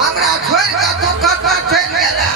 हमरा छोड़ के तू कत चल गेला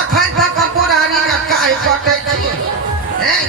अखन तक पुरानी के काहे कटै छी हैं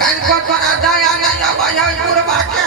कान को तोरा दया नहीं आबै है बुढ़वा के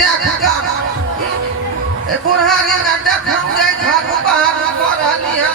देख जा ए बुढ़ारी ना देख हम जाय ठाकू बाहर कर रहली है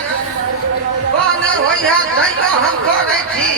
कौन होई है दैनो हम करै छी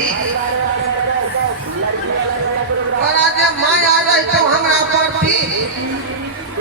तोरा जे माया रही तो हमरा प्रति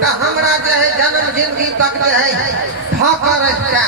तो हमरा जे है जन्म जिंदगी तक जे है ढाकर रहता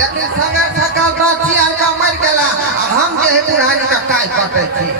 लेकिन सवेर सकाल बाची आर का मर गेला हम जे है बुढ़ारी का काल कटै छी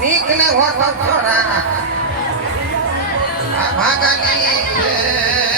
नीक नहीं हो सब छोड़ा भागली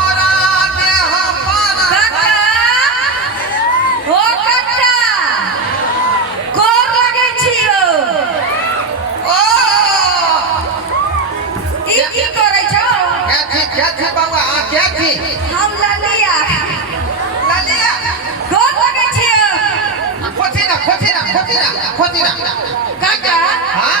काका हां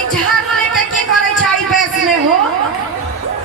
ई झाड़ू लेके की करे छै बेस में हो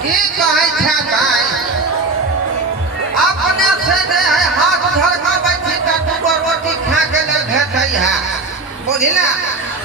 की कहै छै भाई अपने से ने है हाथ धरकाबै छी त दू रोटी खा के ले भेटै है बुझिला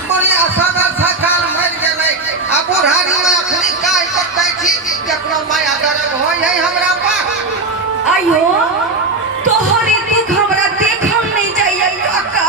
बुढ़िया सगर सकाल मर गेलै आ बुढ़ारी में अखनी काहे करतै छी केकरो माया दर्द होय है हमरा पास आयो तोहरी दुख हमरा देखल नहीं जाइए काका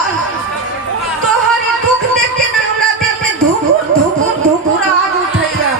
तोहरी दुख देख के ना हमरा दिल में धुकुर आग उठैया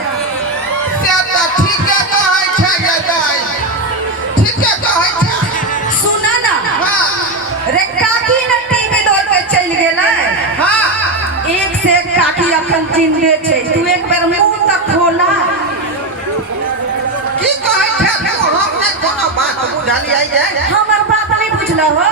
से त ठीके कहै छै गे दाई ठीके कहै छै सुना ना हां रे काकी न टीवी दौड़ के चल गेलै हां एक से एक काकी अपन चिन्हले छै तू एक बार मुंह तक खोला की कहै छै तू हम ने कोनो बात बुझलियै जे हमर बात नहीं बुझलो हो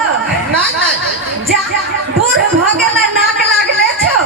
नहीं जा बूढ़ भ गेलै नाक लागले छो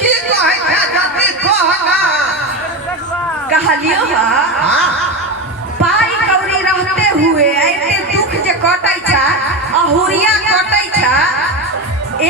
की कहै छै जल्दी कह ना कहलियो हां पाई कौड़ी रहते हुए ऐते दुख जे कटै छै अहुरिया कटै छै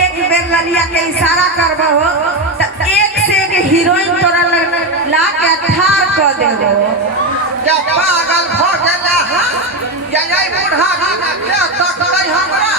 एक बेर ललिया के इशारा करबो त एक से एक हीरोइन तोरा ला के ठार क देबो जब पागल भ गेला हां जय बुढ़ारी में के तकलै हमरा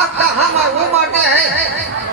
अब त हमर उमर जे है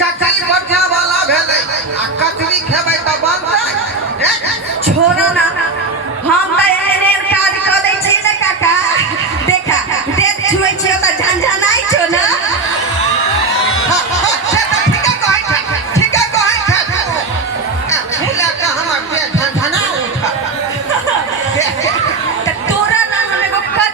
चचरी बढ़िया वाला भेलै आ कचरी खेबै त बनतै छोड़ो ना हम त एने काज क दै छी ना काका देखा देख छुए छी त झंझनाई छो ना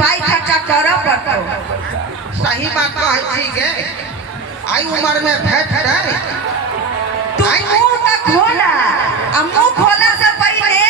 पाई खर्चा करो पड़तो सही बात कहै छी गे आई उम्र में भेट रे तू मुंह तक खोला आ मुंह खोला से पहले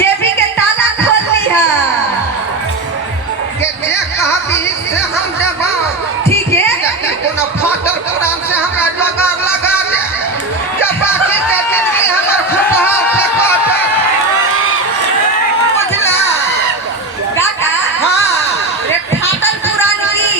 जेबी के ताला खोल लिहा के कहबी से हम देबो ठीक है कोनो फाटल पुरान से हमरा जोगार लगा दे जब बाकी के जिंदगी हमर खुशहाल से कटे बुझला काका हां रे फाटल पुरान की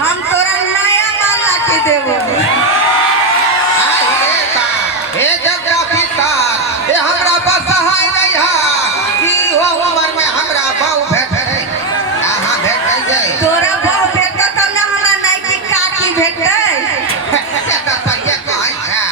हम तोरा नया माल ला के देबो आए बा हे जगदा पिता ए हमरा पास सहाय नहीं है ई हो उम्र में हमरा बाऊ भेट रे कहां भेट जाय तोरा बहु भेटत त ना हमरा नहीं की काकी भेटै से त सही कहै छै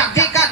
जल्दी कर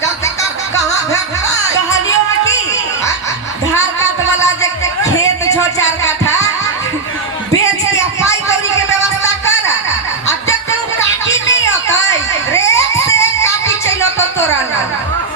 कहां भेट कहलियो हकी धार काट वाला जे खेत छो 4 काठा बेच के पाई कौड़ी के व्यवस्था कर आ देखू काकी नहीं होतै रे से काकी चलो तो तोरा ना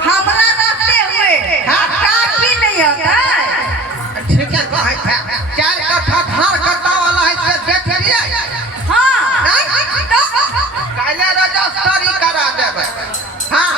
हमरा रहते हुए काकी नहीं होतै ठीक है कहै छै 4 कट्ठा धार कट्टा वाला है से देख लिया हां काले रजिस्ट्री करा देबै हां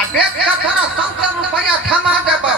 आ देख के थोड़ा 100 रुपया थमा देबै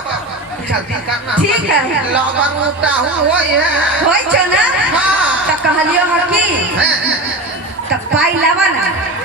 जल्दी करना ठीक है लगन उताहू होई है होय छ ना हां त कहलियो हकी त पाई लावा ना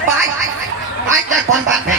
पाई के कौन बात है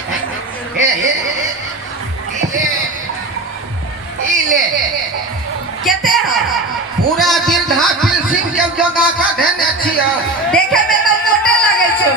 ए ई ले केते हो पूरा गिरधा फिल्म के जगह का देने छियो देखे में तो मोटे लगे छो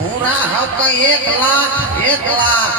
पूरा हो तो 1 लाख 1 लाख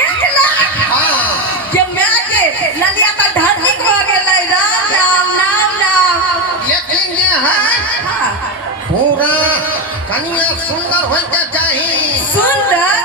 1 लाख हाँ के मागे ललिया तो धरती हो गेलै राम नाम नाम लेकिन ये है हां पूरा कन्या सुंदर होय के चाहिए सुंदर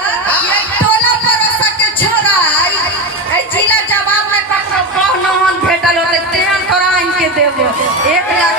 ये टोला परस के छोरा आई जिला जवाब में ककरो कहनहन भेटल होते तेहन तोरा आन के देबो 1 लाख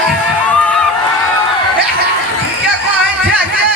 ये कहै छै जे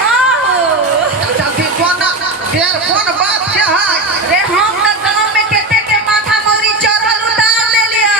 हां चाची कोना देर कोन बात के है रे हम त गांव में केते के माथा मौरी चढ़ल उतार लेलियै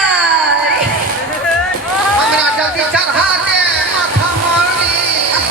हमरा जल्दी चढ़ा दे माथा मारी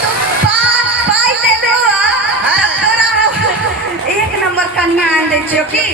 तो पाई दे दो तोरा 1 नंबर कन्या आन दे छियो की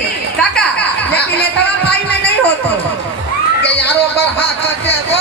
काका लेकिन एतवा पाई में नहीं होतो के यारो बढ़ा के देबो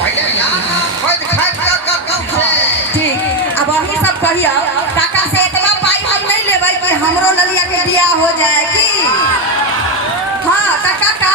पहले यार खोद खाद के कम से ठीक अब अही सब कहियो काका से एतवा पाई हम नहीं लेबै कि हमरो ललिया के बियाह हो जाए की हां त काका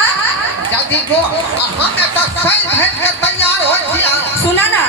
जल्दी जो हम एक सही भेज के तैयार हो छिया सुना ना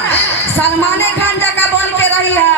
सलमान खान जगह बन के रही है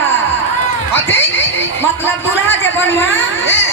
अथी मतलब दूल्हा जे बढ़िया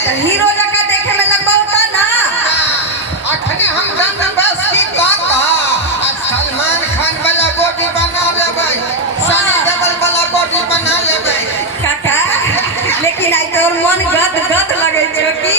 त हीरो जगह देखे में लगबौ ना अखने हम रंग बस की कहता सलमान खान वाला बॉडी बना लेबै सनी देओल वाला बॉडी बना लेबै काका लेकिन आई तोर मन गद गद लगे छो की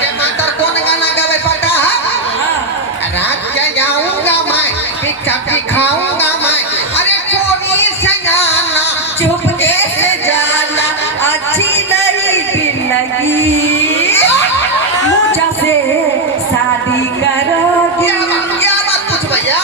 के मातर कौन गाना गावे पता है रात के जाऊंगा मैं पिक्चर दिखाऊंगा मैं अरे कोनी से जाना चुपके से जाना अच्छी नहीं दिल लगी मुझे से शादी करोगी क्या बात पूछ भैया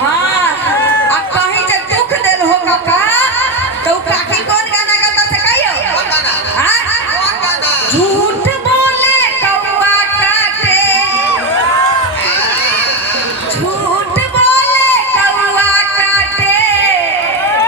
हाँ अब कहीं जे दुख देल हो काका तो काकी कौन गाना गाता से कहियो हाँ कौन गाना झूठ बोले कौवा काटे झूठ बोले कौवा काटे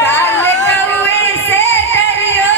काले कौवे से डरियो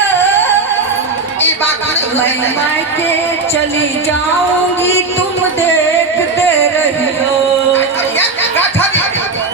ई बात नहीं मैं मायके चली जाऊंगी तुम देखते रहियो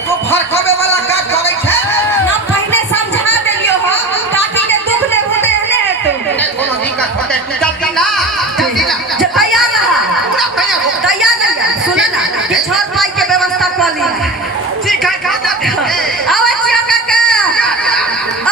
तो फरकबे वाला का करे छै ना पहले समझा देलियो हो काकी के दुख ले बुते ने तुम नहीं कोनो दिक्कत होते जल्दी ना जे तैयार रहा पूरा तैयार हो तैयार नहीं सुने ना पिछड़ पाई के व्यवस्था कर ली ठीक है का दे आवे छियो काका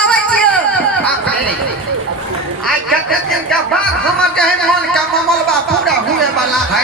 आवे छियो आज कते दिन के बाद हमर जे मन का ममलबा पूरा हुए वाला है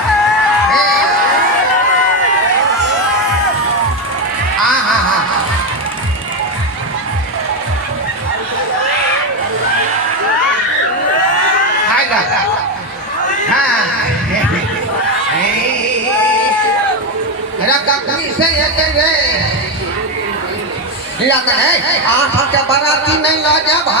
लगन है आठ के बाराती नहीं ला जा भा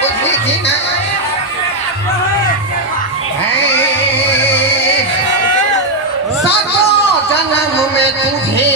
बुझली थी ना सातों जन्म में तुझे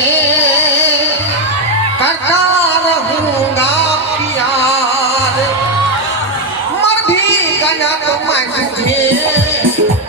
करता रहूंगा प्यार मर भी गया तो मैं तुझे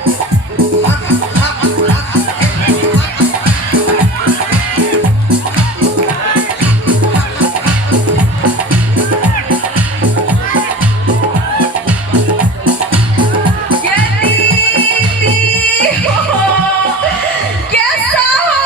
कैसा हो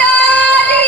डाली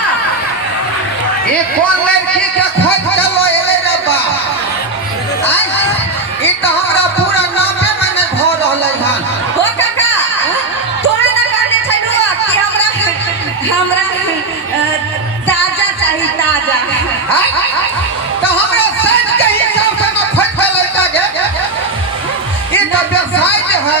है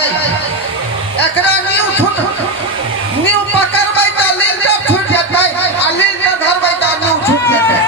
एकरा न्यू पकड़बै त लील छूट जेतै आ लील धरबै त न्यू छूट जेतै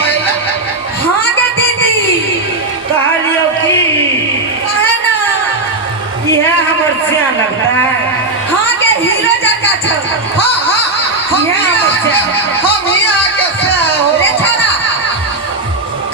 हाँ गे दीदी कहलियो की कहे ना यह हमर से लगता है। हाँ गे हीरो जका छ हां हां हम यहाँ के से हो रे छोरा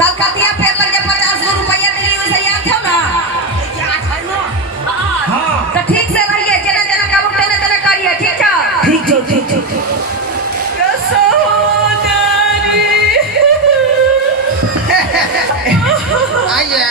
कलकतिया फेर लगे 50 रुपया दिली उसे याद था ना हाँ तो ठीक से रहिए जना जना काम तेने तेने करिए ठीक है ठीक छो ठीक छो आइए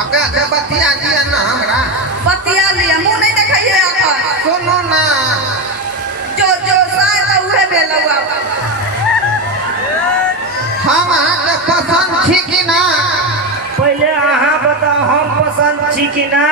आपका से बतिया दिया ना हमरा बतिया लिया मुंह नहीं दिखाइए आपका सुनो ना जो शायद उहे बेलवा हम के पसंद छी कि ना पहले अहाँ बताओ हम पसंद छी कि ना।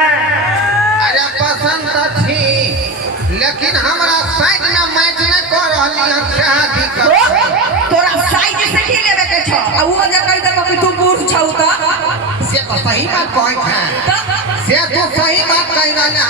अरे पसंद तो छी लेकिन हमरा साइज में मैच नहीं कर रहली हम शादी कर तोरा साइज से की लेवे के छ आ वो जे कहि दे कि तू बूढ़ छौ त से तो सही बात कहै है से तो सही बात कहि ना ना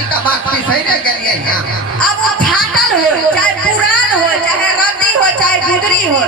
ई तो बात की सही रे गेलिए हां अब वो फाटल हो चाहे पुरान हो चाहे रद्दी हो चाहे गुदरी हो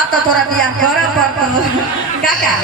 अब तो तोरा बियाह करे पड़तो काका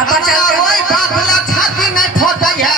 अब बच्चा ओई बात ला छाती नहीं फटै है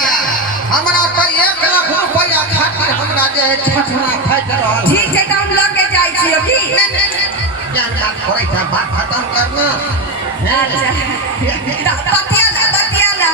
हमरा तो 1 लाख रुपया खातिर हमरा जे है छठना फट रहल ठीक है तो हम लगे जाई छी अभी ज्ञान बात करे था बात खत्म करना अच्छा बतिया ला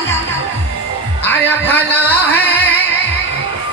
आया भला है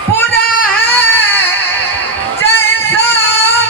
पूरा है जैसा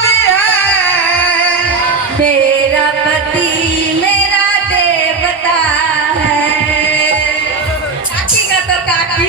भी है मेरा पति मेरा देवता है काकी का तो काकी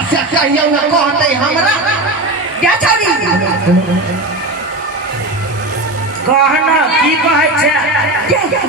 ऐसा कहियो ना कहते हमरा क्या छोरी कहना की कहै छै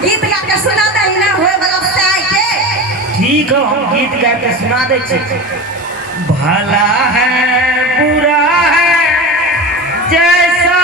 गीत गा के सुना दे ना होए वाला साई के ठीक है हम गीत गा के सुना दे छी। भला है बुरा है जैसा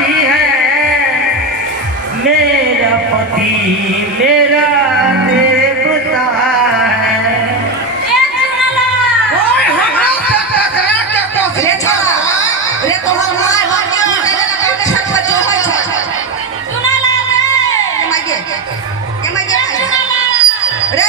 भी है मेरा पति मेरा देवता है। ओए हमरा से टकरा के कोशिश रे छोरा रे तो हम माय हो के उठे ले के छत पर जो होय छ सुना ला रे के मागे रे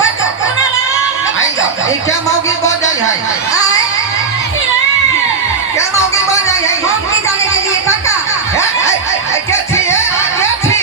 बच्चो सुना ला आई जा ई क्या मौगी बजाई है आए क्या मौगी बजाई है हम की जाने के लिए काका के छी के छी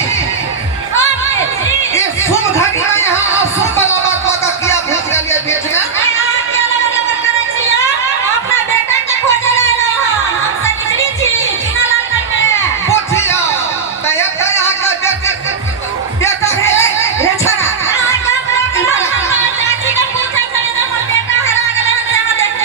इस शुभ घड़ी में यहाँ अशुभ वाला बात का किया भूल गलिए बीच में पूछिया तया तया का बेटा है रे छोरा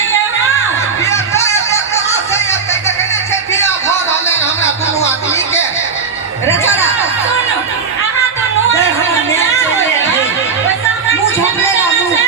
बेटा तो कहां से आते देखने से बिया भ रहले हमरा दुनू आदमी के रे छोरा मुंह झोंकले ना मुंह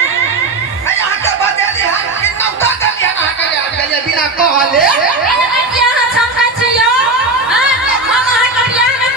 यहाँ के बजाली है कि नौका चलिए ना के बिना कहले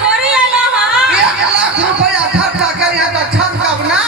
एक लाख रुपया खर्चा करिए तो छमकब ना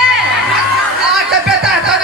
आके बेटा है तो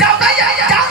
जाओ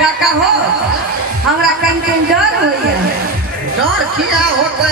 काका हो हमरा कहीं डर होइए डर किया होते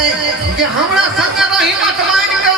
कि हमरा संग रही मत मान के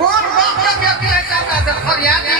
कौन बाप के बेटी है हमरा से फरियादी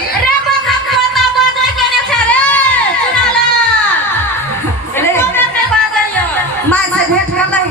माय से भेंट कर लै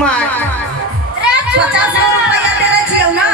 माय 50 रुपया देले छियौ ना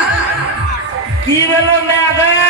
की भेलो मैं गए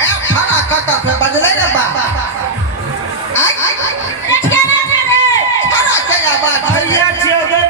ए खड़ा कता से बजले ना बा आई खड़ा क्या बात है भैया छियो गए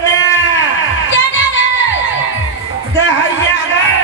दे हैया गए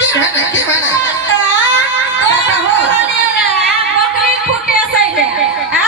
की है ना की बना बकरी फुटे से रे आ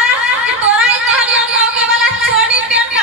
कि तोरा ई कहलियो मौके वाला छोड़ी पेट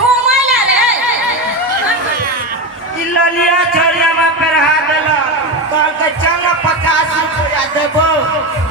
घुमैला रे ई ललिया छोरिया में पेरहा देला कहल के चल 50 रुपया देबो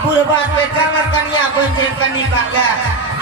बुढ़वा के चल कनिया बन जे कनी का ले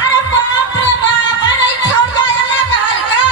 अरे बाप रे बाप अरे छोड़ एला कहल के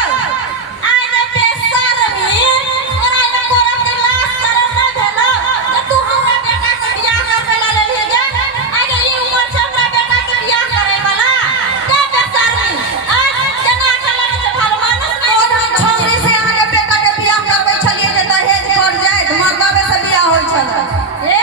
आइ रे बेसर भी तोरा ई कोरा के लाश करम न भेलो त तू हमरा बेटा के बियाह करबे ला लेली गे आगे ई उमर से हमरा बेटा के बियाह करे वाला के बेसर भी आ जना चला से भालो मानस नहीं हम छोरी से अहाँ के बेटा के बियाह करबै छलिए जे दहेज पड़ जाए मर्दावे से बियाह होई छल ए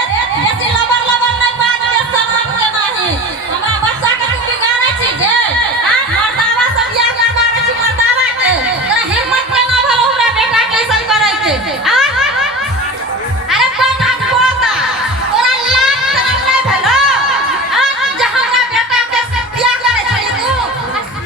ऐसे लबर लबर नहीं बात बेसर हम के नाही हमरा बच्चा के तू बिगाड़े छी गे आ मर्दावा से बियाह करबावे छी मर्दावा के तोरा हिम्मत के ना भलो हमरा बेटा के ऐसन करे के आ अरे कोन हाथ बोता तोरा लाख शरम नहीं भेलो आ जे हमरा बेटा के बियाह करे छली तू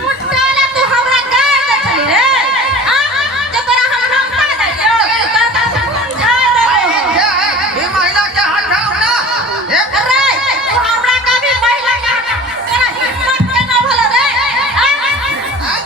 मुट्टाला तू हमरा गाड़ दे छली रे आ जे तोरा हम नाम दे दियो तोरा समझा देबो ये महिला के हटाओ ना एक अरे तू हमरा कभी महिला के तेरा हिम्मत के ना भलो रे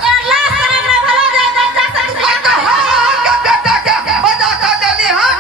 तोरा लाश शरम नहीं भेलो जे बच्चा से बियाह तो हां के बेटा के बजा का देली हां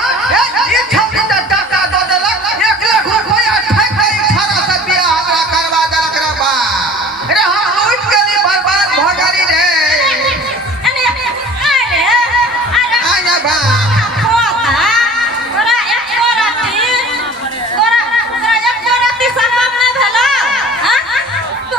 ये छौरी त टाका दो देलक 1 लाख रुपया ठक गई छारा से बियाह हमरा करवा देलक रे बा अरे हम लूट गेली बर्बाद भ गेली रे अरे अरे आया बा पोता तोरा एको राती संभव न भेलो हां तू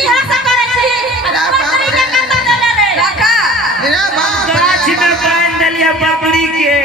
इहा से करे छी बकरी के कत्ता देले रे काका रे बाप गाछ में बांध देलिया बकरी के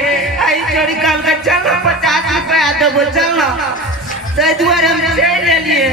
आई चोरी कहल के चल 50 रुपया देबो चल ना तै दुआरे हम चल लेलिए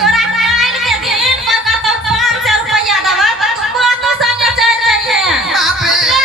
तोरा काल के दिन बता तो 500 रुपया देबा त तू कोनो संगे चल जाइए बाप रे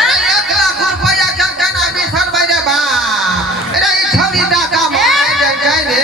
अरे 1 लाख रुपया के केना बिसर बजे बा अरे ई छौरी टाका मार दे जाय रे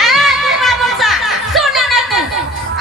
आ बुढ़ा मुसा सुन न तू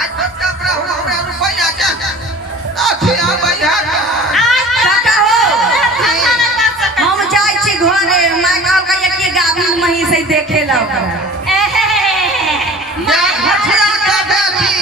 आज तक हमरा रुपया के अथी आ भैया काका हो हम जाई छी घरे माय कहल के एक गाभिन मही से देखे ला ओकरा या भछिया के बेटी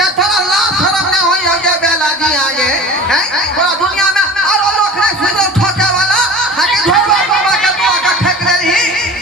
या तोरा लाभ शरम ना होई हो जे बेला जी आगे हैं पूरा दुनिया में और लोग नहीं सुनो ठोके वाला हके झोला बाबा के बुआ का ठक देली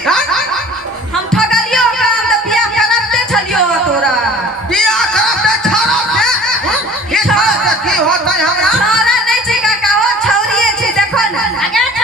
हैं हम ठगलियो ओकरा हम त बियाह करते छलियो तोरा बियाह करब ते छाड़ा से ये छाड़ा से की होतै हमरा सारा नहीं छी काका हो छौरिए छी देखो न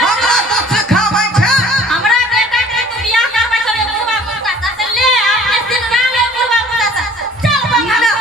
हमरा तो सिखाबै छै हमरा बेटा के तू बियाह करबै छले बुढ़ा बुढ़ा से ले अपने सिखा ले बुढ़ा बुढ़ा से चल बाबा ना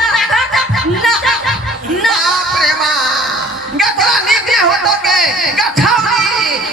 बाप रे मां गे तोरा नीके होतो के गे छौरी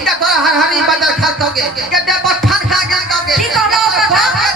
गे तोरा हरहरी बदल खातो के गे दे पत्थर खा गेल के की कहलो काका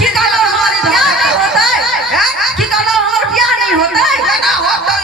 की कहलो हमर बियाह नहीं होतै की कहलो हमर बियाह नहीं होतै केना होतै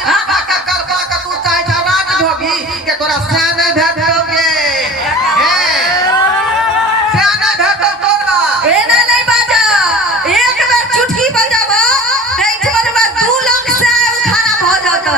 का करबा के तू चाहे छ रात धोबी के तोरा सैन भेटोगे सैन भेटो तोरा एना नहीं बाजा एक बार चुटकी बजाबो एक बार 2 लाख से उखाड़ा भ जाता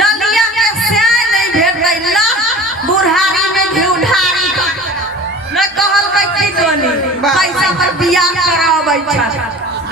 ललिया के से नहीं भेटै लाख बुढ़ारी में घिउ ढारी न कहल के की दोनी पैसा पर बियाह कराबै छ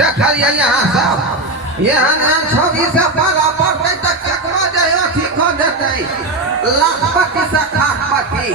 देखलिए यहाँ सब यहाँ नाम छवि से पाला पड़ते तक चकमा जाए अथी खो देते लाखपति से खासपति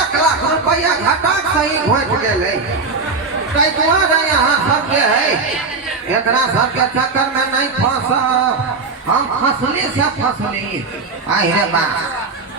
1 लाख रुपया घटा सही घोट गेले कई दुआरे यहाँ सबके है एकरा सबके चक्कर में नहीं फंसब हम फसली से फसली आई रे बा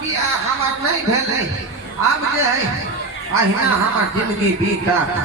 बियाह हमार नहीं भेले अब जे है अहिना हमार जिंदगी बीतत